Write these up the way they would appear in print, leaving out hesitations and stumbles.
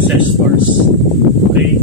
ancestors. Okay,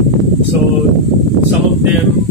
so some of them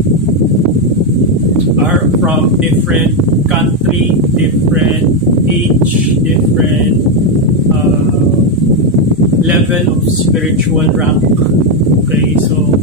are from different country, different age, different level of spiritual rank. Okay, so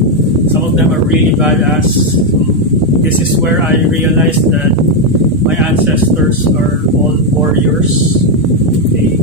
some of them are really badass. This is where I realized that my ancestors are all warriors. Okay,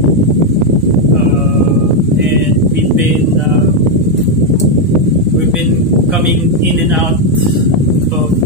and we've been coming in and out of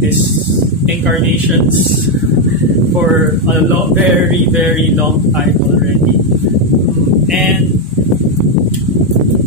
these incarnations for a very, very long time already. And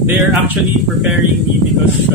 they're actually preparing me because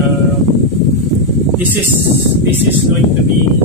this is going to be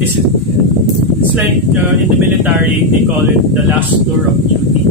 it's like in the military they call it the last tour of duty.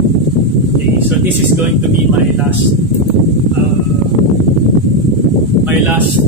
Okay, so this is going to be my last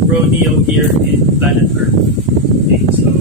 rodeo here in planet Earth. Okay, so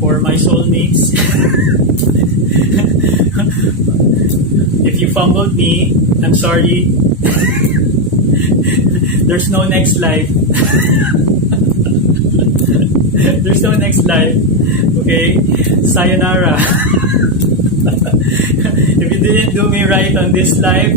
for my soulmates, if you fumbled me, I'm sorry. There's no next life. There's no next life. Okay? Sayonara. If you didn't do me right on this life,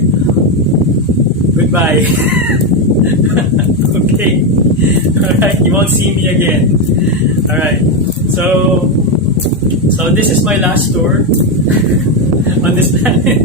goodbye. Okay? Alright, you won't see me again. Alright. So this is my last tour on this planet.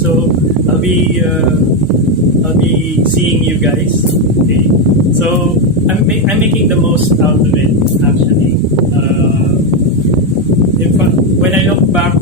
So I'll be seeing you guys. Okay. So I'm making the most out of it actually. When I look back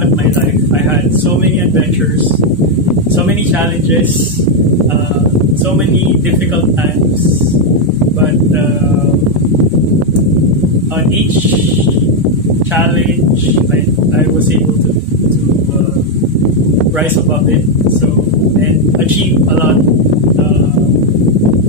at my life, I had so many adventures, so many challenges, so many difficult times. But on each challenge, I was able to rise above it, and achieve a lot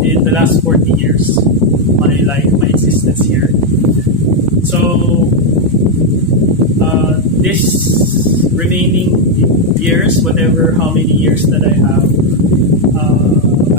in the last 40 years of my life, my existence here. So this remaining years, how many years that I have,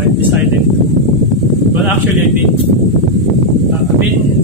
I've decided to. Well, actually, I've been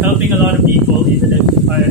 helping a lot of people, even if I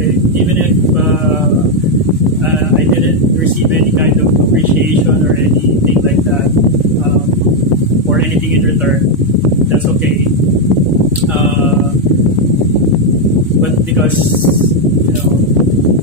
didn't receive any kind of appreciation or anything like that, or anything in return. That's okay. But because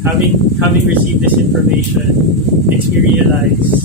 having received this information makes me realize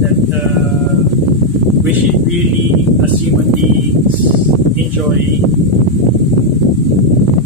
that we should really, as human beings, enjoy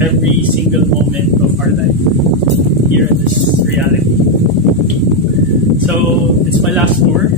every single moment of our life here in this reality. So it's my last tour.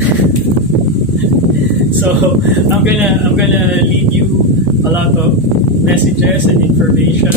So I'm gonna leave you a lot of messages and information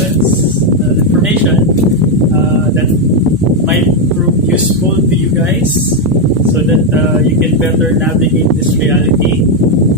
that might prove useful to you guys, so that you can better navigate this reality.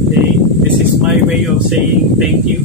Okay, this is my way of saying thank you.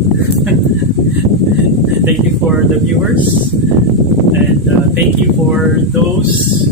Thank you for the viewers, and thank you for those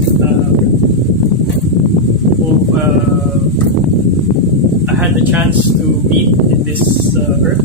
who I had the chance to meet in this earth.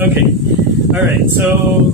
Okay, all right. So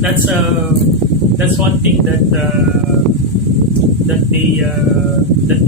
that's one thing that they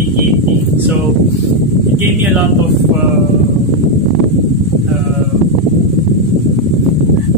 gave me. So it gave me a lot of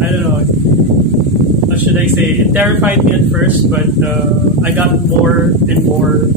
I don't know, what should I say? It terrified me at first, but I got more and more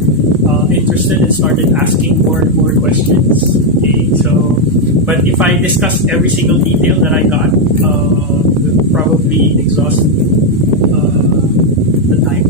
interested and started asking more and more questions. Okay, so, but if I discuss every single detail that I got, will probably exhaust the time.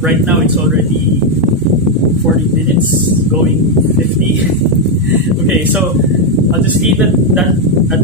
Right now, it's already 40 minutes, going 50. Okay, so I'll just leave it at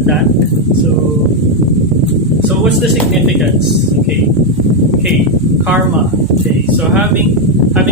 that. So what's the significance? Okay, karma. Okay, so having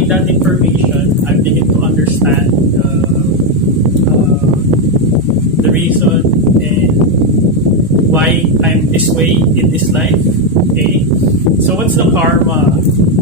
that information, I begin to understand the reason and way in this life. Okay, so what's the karma?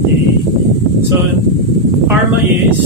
Okay, so karma is,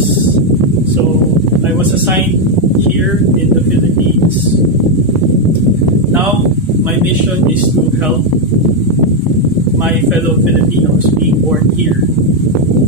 so I was assigned here in the Philippines. Now my mission is to help my fellow Filipinos being born here.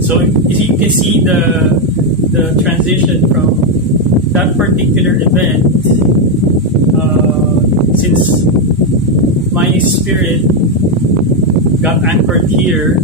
So as you can see the transition from that particular event, since my spirit got anchored here,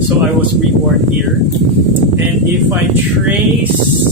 so I was reborn here. And if I trace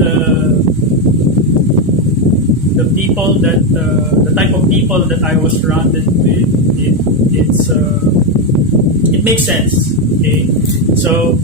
the people that the type of people that I was surrounded with, it makes sense. Okay, so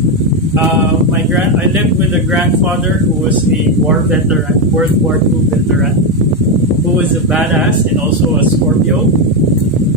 I lived with a grandfather who was a war veteran, World War II veteran, who was a badass and also a Scorpio.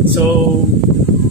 So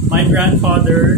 my grandfather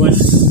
was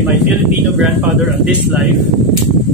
my Filipino grandfather on this life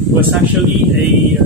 was actually a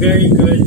very good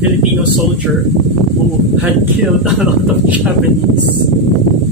Filipino soldier who had killed a lot of Japanese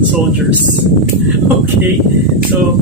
soldiers. Okay, so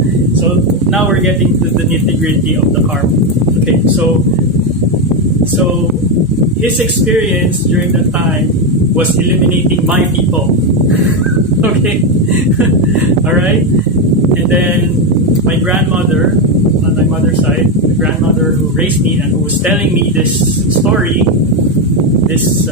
now we're getting to the nitty-gritty of the karma. Okay, so his experience during that time was eliminating my people. Okay, all right, and then my grandmother on my mother's side, the grandmother who raised me and who was telling me this story, this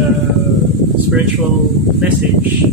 spiritual message.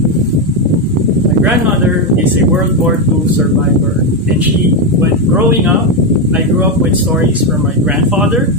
My grandmother is a World War II survivor, and when growing up, I grew up with stories from my grandfather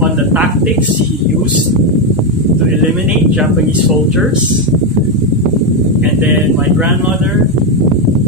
on the tactics he used to eliminate Japanese soldiers. And then my grandmother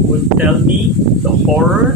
would tell me the horror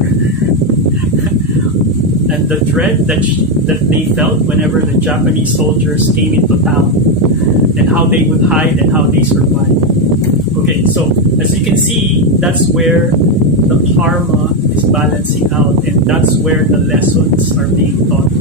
and the dread that they felt whenever the Japanese soldiers came into town, and how they would hide and how they survived. Okay, so as you can see, that's where the karma is balancing out, and that's where the lessons are being taught.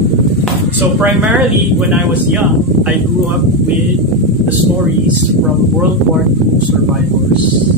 So primarily, when I was young, I grew up with the stories from World War II survivors.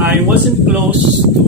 I wasn't close to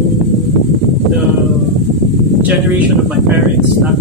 the generation of my parents, not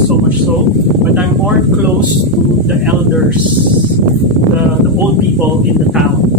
so much so, but I'm more close to the elders, the old people in the town.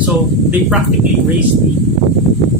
So they practically raised me,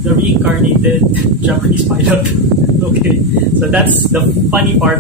the reincarnated Japanese pilot. Okay, so that's the funny part.